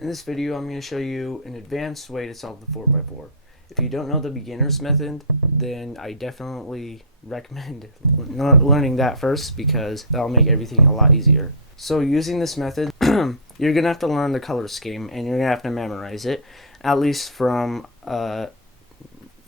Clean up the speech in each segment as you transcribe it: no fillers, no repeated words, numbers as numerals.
In this video, I'm going to show you an advanced way to solve the 4x4. If you don't know the beginner's method, then I definitely recommend learning that first because that'll make everything a lot easier. So using this method, you're going to have to learn the color scheme and you're going to have to memorize it, at least from a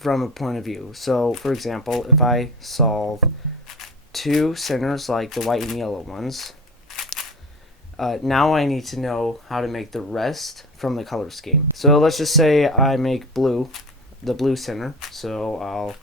point of view. So for example, if I solve two centers like the white and yellow ones, now I need to know how to make the rest from the color scheme. So let's just say I make blue, the blue center. So I'll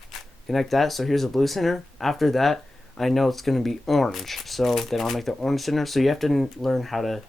connect that. So here's a blue center. After that, I know it's going to be orange. So then I'll make the orange center. So you have to learn how to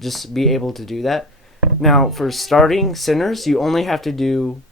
just be able to do that. Now for starting centers, you only have to do,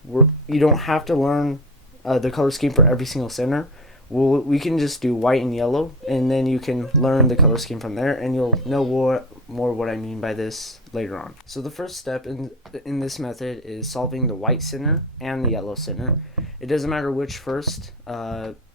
you don't have to learn the color scheme for every single center. We can just do white and yellow, and then you can learn the color scheme from there, and you'll know more what I mean by this later on. So the first step in this method is solving the white center and the yellow center. It doesn't matter which first.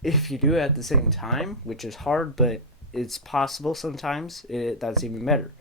If you do it at the same time, which is hard, but it's possible sometimes, that's even better.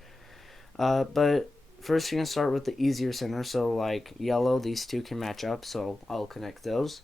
But first you're going to start with the easier center. So like yellow, these two can match up, so I'll connect those.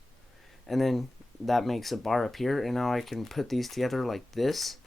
And then that makes a bar up here, and now I can put these together like this.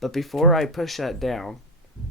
But before I push that down,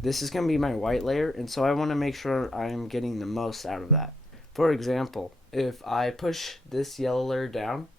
this is going to be my white layer, and so I want to make sure I'm getting the most out of that. For example, if I push this yellow layer down,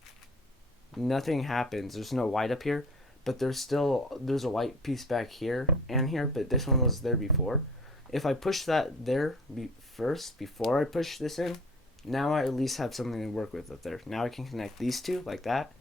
nothing happens. There's no white up here, but there's a white piece back here and here, but this one was there before. If I push that there first before I push this in, now I at least have something to work with up there. Now I can connect these two like that,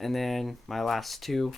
and then my last two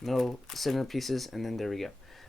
middle center pieces, and then there we go.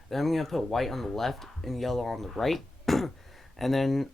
Then I'm going to put white on the left and yellow on the right. And then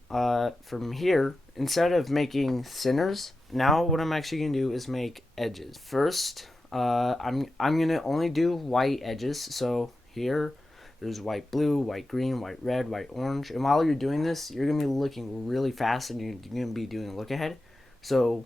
from here, instead of making centers, now what I'm actually going to do is make edges. First, I'm going to only do white edges. So here, there's white blue, white green, white red, white orange. And while you're doing this, you're going to be looking really fast, and you're going to be doing a look ahead. So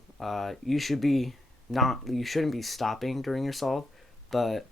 you shouldn't be stopping during your solve, but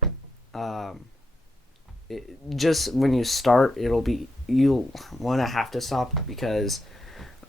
just when you start, you'll want to have to stop because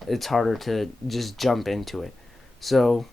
it's harder to just jump into it. So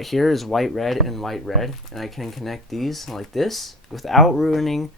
here is white red and white red, and I can connect these like this without ruining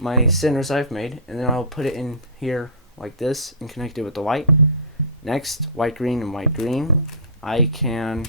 my centers I've made, and then I'll put it in here like this and connect it with the white. Next, white green and white green. I'm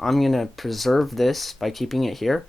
gonna preserve this by keeping it here.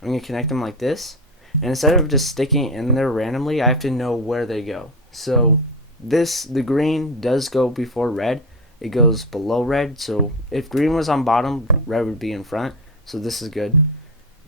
I'm gonna connect them like this, and instead of just sticking it in there randomly, I have to know where they go. So the green does go before red. It goes below red, so if green was on bottom, red would be in front, so this is good.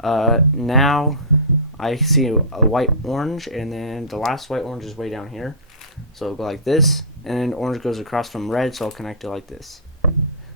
Now I see a white orange, and then the last white orange is way down here, so it'll go like this, and then orange goes across from red, so I'll connect it like this.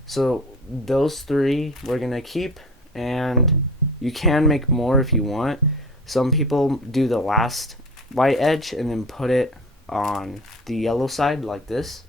So those three we're gonna keep, and you can make more if you want. Some people do the last white edge and then put it on the yellow side like this,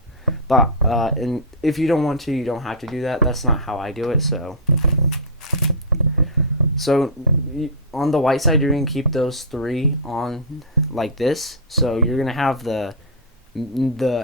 but and if you don't want to, you don't have to do that. That's not how I do it. So on the white side, you're going to keep those three on like this. So you're going to have the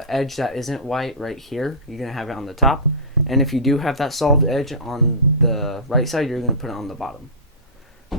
edge that isn't white right here. You're going to have it on the top. And if you do have that solved edge on the right side, you're going to put it on the bottom.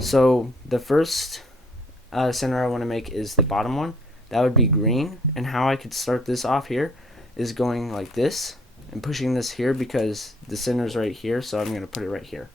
So the first center I want to make is the bottom one. That would be green. And how I could start this off here is going like this and pushing this here because the center is right here. So I'm going to put it right here.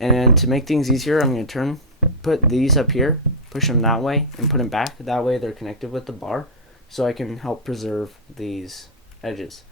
And to make things easier, I'm going to put these up here, push them that way, and put them back. That way they're connected with the bar, so I can help preserve these edges.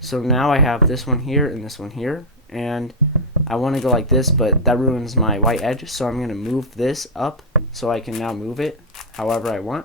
So now I have this one here and this one here, and I want to go like this, but that ruins my white edge, so I'm going to move this up so I can now move it however I want.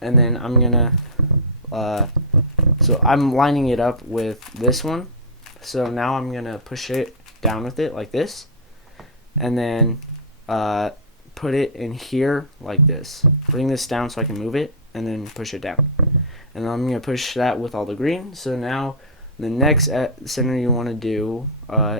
And then I'm going to, so I'm lining it up with this one. So now I'm going to push it down with it like this. And then put it in here like this. Bring this down so I can move it, and then push it down. And I'm going to push that with all the green. So now the next center you want to do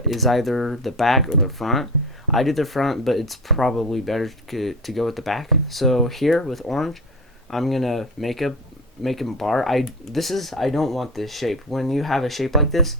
is either the back or the front. I do the front, but it's probably better to go with the back. So here with orange, I'm going to make a make a bar. I don't want this shape. When you have a shape like this,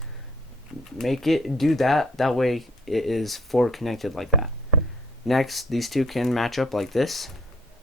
do that way it is four connected like that. Next, these two can match up like this,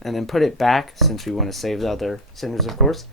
and then put it back since we want to save the other centers, of course.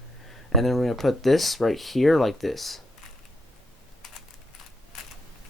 And then we're going to put this right here like this,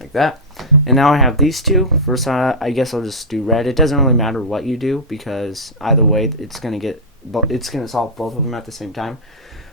like that. And now I have these two. First, I guess I'll just do red. It doesn't really matter what you do because either way it's going to solve both of them at the same time.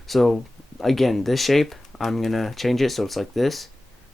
So again, this shape, I'm going to change it so it's like this,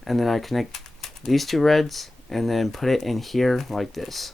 and then I connect these two reds and then put it in here like this.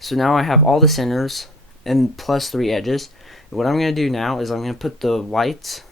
So now I have all the centers and plus 3 edges. What I'm going to do now is I'm going to put the white,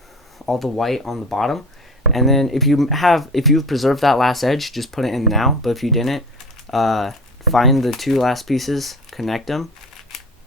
all the white on the bottom, and then if you've preserved that last edge, just put it in now. But if you didn't, find the 2 last pieces, connect them,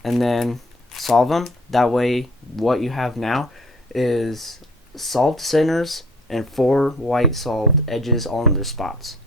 and then solve them. That way what you have now is solved centers and 4 white solved edges all in their spots.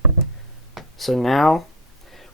So now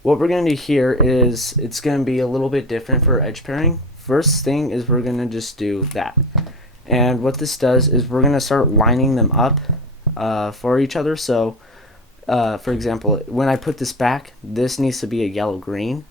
what we're going to do here is it's going to be a little bit different for edge pairing. First thing is we're going to just do that. And what this does is we're going to start lining them up for each other. So for example, when I put this back, this needs to be a yellow-green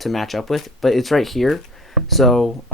to match up with, but it's right here. So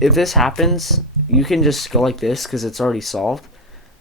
if this happens, you can just go like this because it's already solved.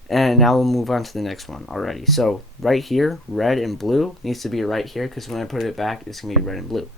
And now we'll move on to the next one already. So right here, red and blue needs to be right here because when I put it back, it's going to be red and blue.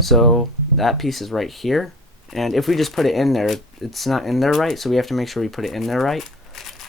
So that piece is right here. And if we just put it in there, it's not in there right, so we have to make sure we put it in there right.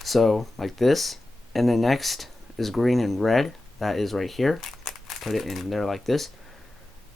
So like this. And then next is green and red. That is right here. Put it in there like this.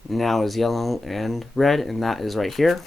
Now is yellow and red, and that is right here.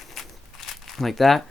Like that.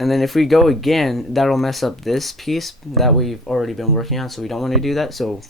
And then if we go again, that'll mess up this piece that we've already been working on, so we don't want to do that. So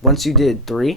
once you did 3,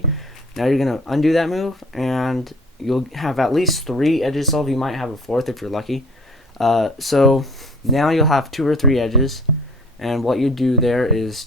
now you're going to undo that move, and you'll have at least 3 edges solved. You might have a 4th if you're lucky. So now you'll have 2 or 3 edges, and what you do there is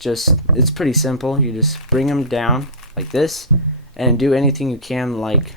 it's pretty simple. You just bring them down like this, and do anything you can. Like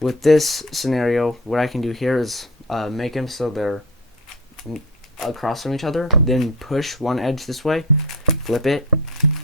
with this scenario, what I can do here is make them so they're across from each other, then push one edge this way, flip it,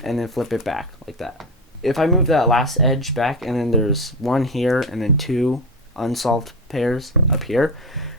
and then flip it back like that. If I move that last edge back, and then there's 1 here and then 2 unsolved pairs up here,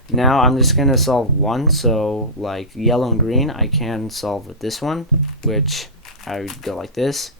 now I'm just going to solve 1. So like yellow and green, I can solve with this one, which I would go like this,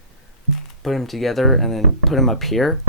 put them together, and then put them up here.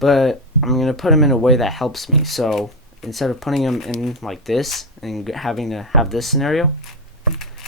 But I'm going to put them in a way that helps me. So instead of putting them in like this and having to have this scenario,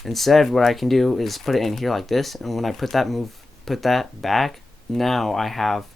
instead what I can do is put it in here like this, and when I put that back, now I have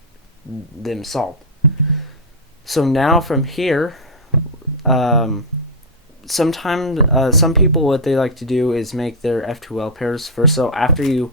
them solved. So now from here, sometimes some people, what they like to do is make their F2L pairs first. So after you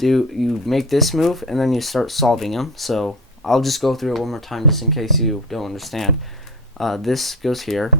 make this move, and then you start solving them. So I'll just go through it one more time just in case you don't understand. This goes here,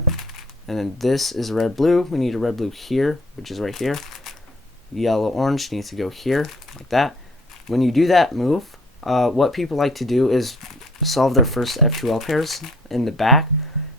and then this is red blue. We need a red blue here, which is right here. Yellow orange needs to go here like that. When you do that move, what people like to do is solve their first F2L pairs in the back.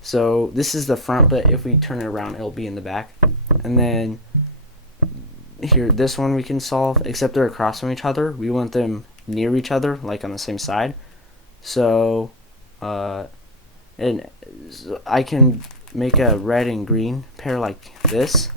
So this is the front, but if we turn it around, it'll be in the back. And then here, this one we can solve, except they're across from each other. We want them near each other, like on the same side. So and I can make a red and green pair like this,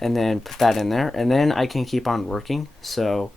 and then put that in there, and then I can keep on working. So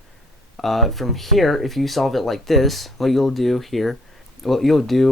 from here, if you solve it like this, what you'll do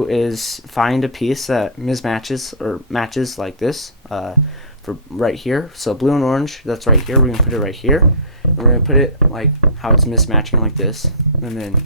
is find a piece that mismatches or matches like this for right here. So blue and orange, that's right here. We're gonna put it right here, and we're gonna put it like how it's mismatching like this, and then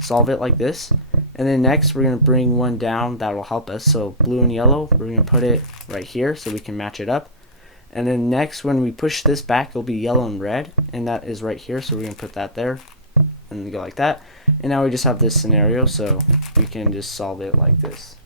solve it like this. And then next we're going to bring one down that will help us. So blue and yellow, we're going to put it right here so we can match it up. And then next, when we push this back, it'll be yellow and red, and that is right here, so we're going to put that there and go like that. And now we just have this scenario, so we can just solve it like this.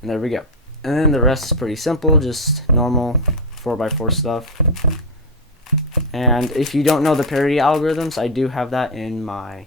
And there we go. And then the rest is pretty simple, just normal 4x4 stuff. And if you don't know the parity algorithms, I do have that in my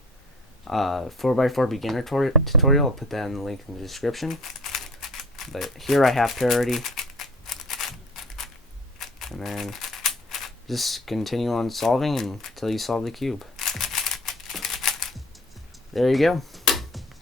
4x4 beginner tutorial. I'll put that in the link in the description. But here I have Parody. And then just continue on solving until you solve the cube. There you go.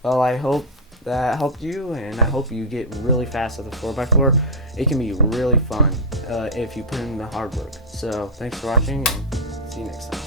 Well, I hope that helped you, and I hope you get really fast at the 4x4. It can be really fun if you put in the hard work. So thanks for watching, and see you next time.